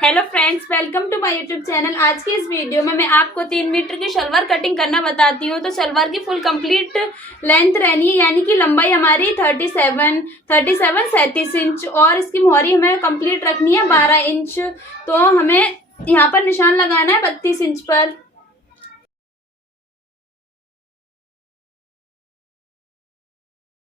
Hello friends, welcome to my YouTube channel. आज की इस वीडियो में मैं आपको 3 मीटर की शलवार कटिंग करना बताती हूँ। तो शलवार की फुल कंप्लीट लेंथ रहनी है, यानी कि लंबाई हमारी 37 इंच और इसकी मोहरी हमें कंप्लीट रखनी है 12 इंच। तो हमें यहाँ पर निशान लगाना है 32 इंच पर।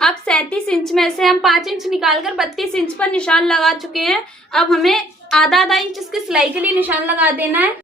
अब 37 इंच में से हम 5 इंच निकालकर 32 इंच पर निशान लगा चुके हैं। अब हमें आधा आधा इंच इसकी सिलाई के लिए निशान लगा देना है।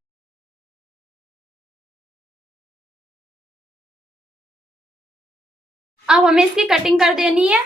अब हमें इसकी कटिंग कर देनी है।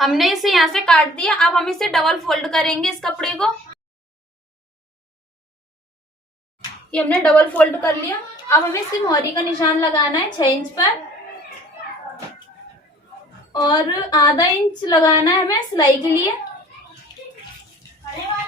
हमने इसे यहाँ से काट दिया। अब हम इसे डबल फोल्ड करेंगे इस कपड़े को। ये हमने डबल फोल्ड कर लिया। अब हमें इसकी मोहरी का निशान लगाना है 6 इंच पर और आधा इंच लगाना है हमें सिलाई के लिए।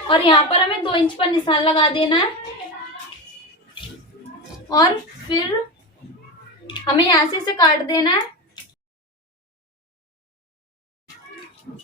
और यहाँ पर हमें 2 इंच पर निशान लगा देना है और फिर हमें यहाँ से इसे काट देना है।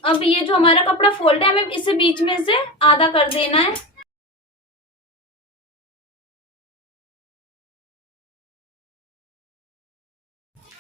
अब ये जो हमारा कपड़ा फोल्ड है, हमें इसे बीच में से आधा कर देना है।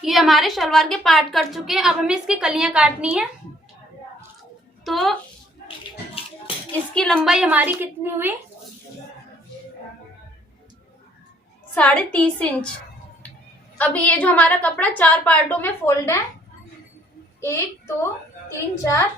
ये हमारे शलवार के पार्ट कट चुके हैं। अब हमें इसकी कलियां काटनी है। तो इसकी लंबाई हमारी कितनी हुई? 30.5 इंच। अब ये जो हमारा कपड़ा 4 पार्टों में फोल्ड है, 1 2 3 4,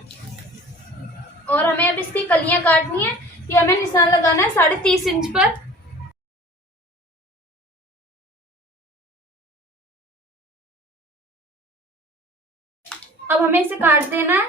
और हमें अब इसकी कलियां काटनी है। ये हमें निशान लगाना है 30.5 इंच पर। अब हमें इसे काट देना है।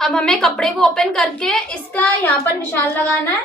अब हमें कपड़े को ओपन करके इसका यहाँ पर निशान लगाना है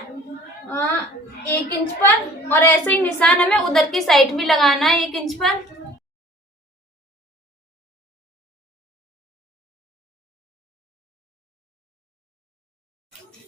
1 इंच पर, और ऐसे ही निशान हमें उधर की साइड भी लगाना है 1 इंच पर।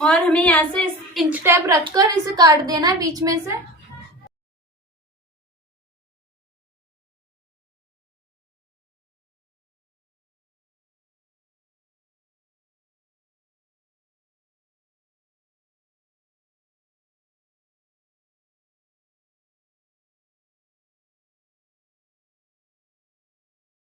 और हमें यहाँ से इंच टेप रखकर इसे काट देना है बीच में से।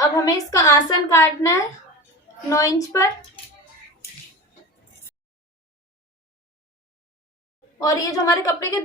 अब हमें इसका आसन काटना है 9 इंच पर। और ये जो हमारे कपड़े के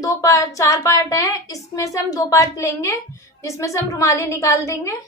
4 पार्ट हैं, इसमें से हम 2 पार्ट लेंगे, जिसमें से हम रुमाली निकाल देंगे।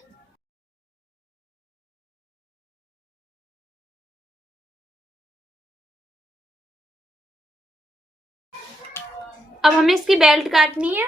अब हमें इसकी बेल्ट काटनी है।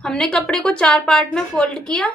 हमने कपड़े को 4 पार्ट में फोल्ड किया।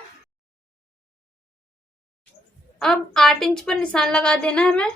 अब 8 इंच पर निशान लगा देना है हमें।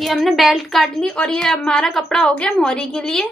ये हमने बेल्ट काट ली और ये हमारा कपड़ा हो गया मोहरी के लिए।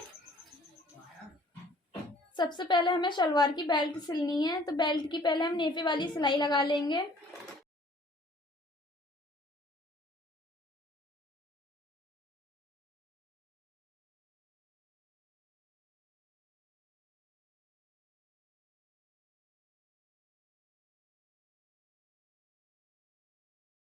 सबसे पहले हमें शलवार की बेल्ट सिलनी है। तो बेल्ट की पहले हम नेफे वाली सिलाई लगा लेंगे।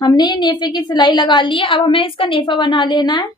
हमने ये नेफे की सिलाई लगा ली है। अब हमें इसका नेफा बना लेना है।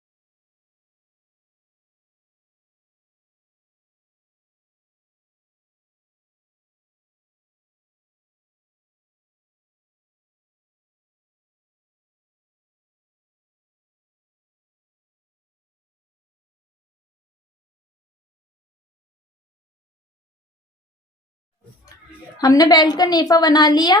हमने बेल्ट का नेफा बना लिया।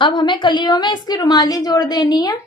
अब हमें कलियों में इसकी रुमाली जोड़ देनी है।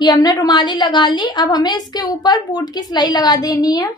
ये हमने रुमाली लगा ली। अब हमें इसके ऊपर बूट की सिलाई लगा देनी है।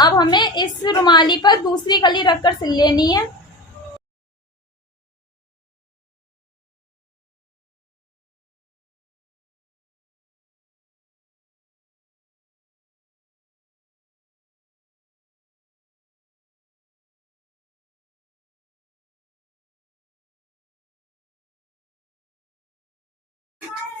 अब हमें इस रुमाली पर दूसरी कली रखकर सिल लेनी है।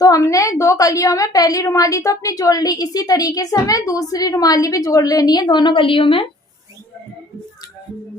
तो हमने 2 कलियों में पहली रुमाली तो अपनी जोड़ ली। इसी तरीके से हमें दूसरी रुमाली भी जोड़ लेनी है दोनों कलियों में।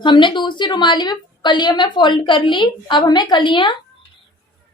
हमने दूसरी रुमाली भी कलियों में फोल्ड कर ली। अब हमें कलियां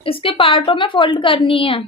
इसके पार्टों में फोल्ड करनी है।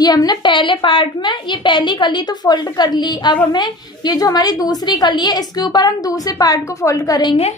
ये हमने पहले पार्ट में ये पहली कली तो फोल्ड कर ली। अब हमें ये जो हमारी दूसरी कली है इसके ऊपर हम दूसरे पार्ट को फोल्ड करेंगे।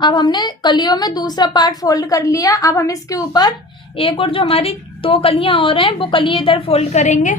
अब हमने कलियों में दूसरा पार्ट फोल्ड कर लिया। अब हम इसके ऊपर एक और जो हमारी 2 कलियां और हैं वो कली इधर फोल्ड करेंगे।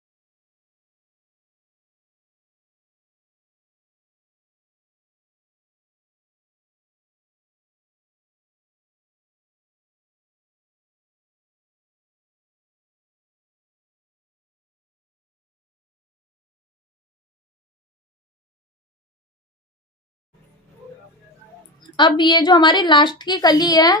अब ये जो हमारी लास्ट की कली है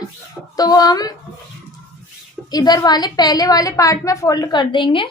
तो वो हम इधर वाले पहले वाले पार्ट में फोल्ड कर देंगे।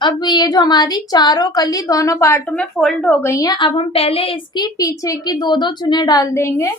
अब ये जो हमारी चारों कली दोनों पार्टों में फोल्ड हो गई हैं। अब हम पहले इसकी पीछे की 2-2 चुने डाल देंगे।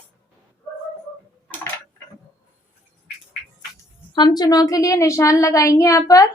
हम चुनों के लिए निशान लगाएंगे यहाँ पर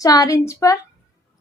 4 इंच पर,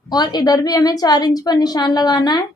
और इधर भी हमें 4 इंच पर निशान लगाना है।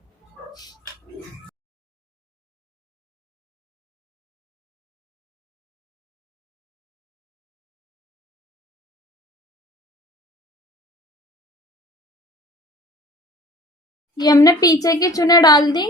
ये हमने पीछे की चुने डाल दी।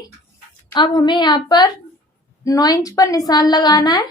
अब हमें यहाँ पर 9 इंच पर निशान लगाना है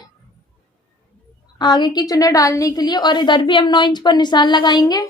आगे की चुने डालने के लिए, और इधर भी हम 9 इंच पर निशान लगाएंगे।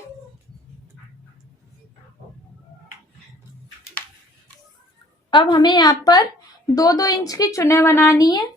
अब हमें यहाँ पर 2-2 इंच की चुने बनानी है।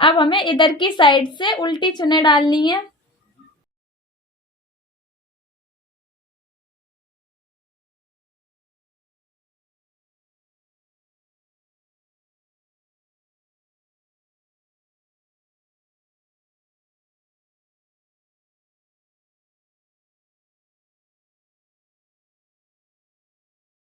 अब हमें इधर की साइड से उल्टी चुने डालनी है।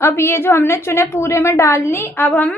अब ये जो हमने चुने पूरे में डाल ली। अब हम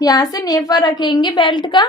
यहाँ से नेफा रखेंगे बेल्ट का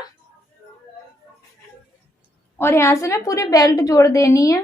और यहाँ से मैं पूरी बेल्ट जोड़ देनी है।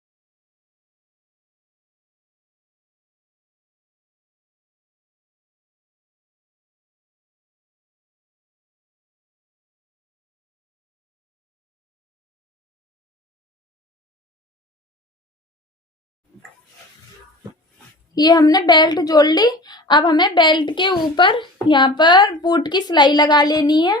ये हमने बेल्ट जोड़ ली। अब हमें बेल्ट के ऊपर यहाँ पर बूट की सिलाई लगा लेनी है।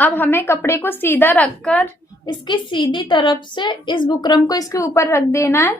अब हमें कपड़े को सीधा रखकर इसकी सीधी तरफ से इस बुकरम को इसके ऊपर रख देना है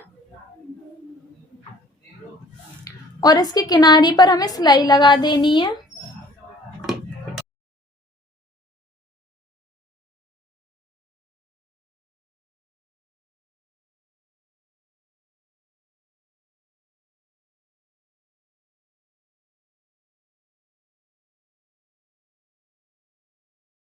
और इसकी किनारी पर हमें सिलाई लगा देनी है।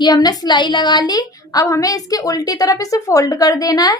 ये हमने सिलाई लगा ली। अब हमें इसकी उल्टी तरफ इसे फोल्ड कर देना है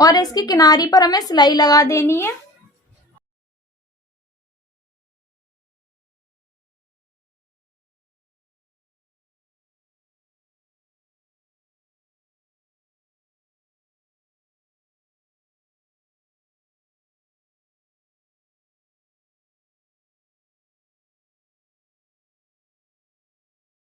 और इसकी किनारी पर हमें सिलाई लगा देनी है।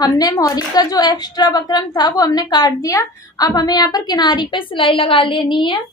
हमने मोहरी का जो एक्स्ट्रा बकरम था वो हमने काट दिया। अब हमें यहाँ पर किनारी पे सिलाई लगा लेनी है।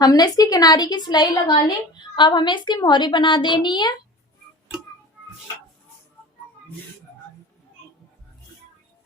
हमने इसकी किनारी की सिलाई लगा ली। अब हमें इसकी मोहरी बना देनी है।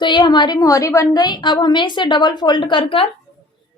तो ये हमारी मोहरी बन गई। अब हमें इसे डबल फोल्ड कर कर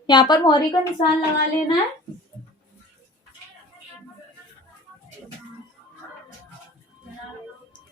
यहाँ पर मोहरी का निशान लगा लेना है।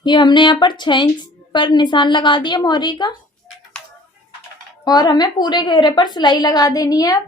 ये हमने यहाँ पर 6 इंच पर निशान लगा दिया मोहरी का और हमें पूरे घेरे पर सिलाई लगा देनी है।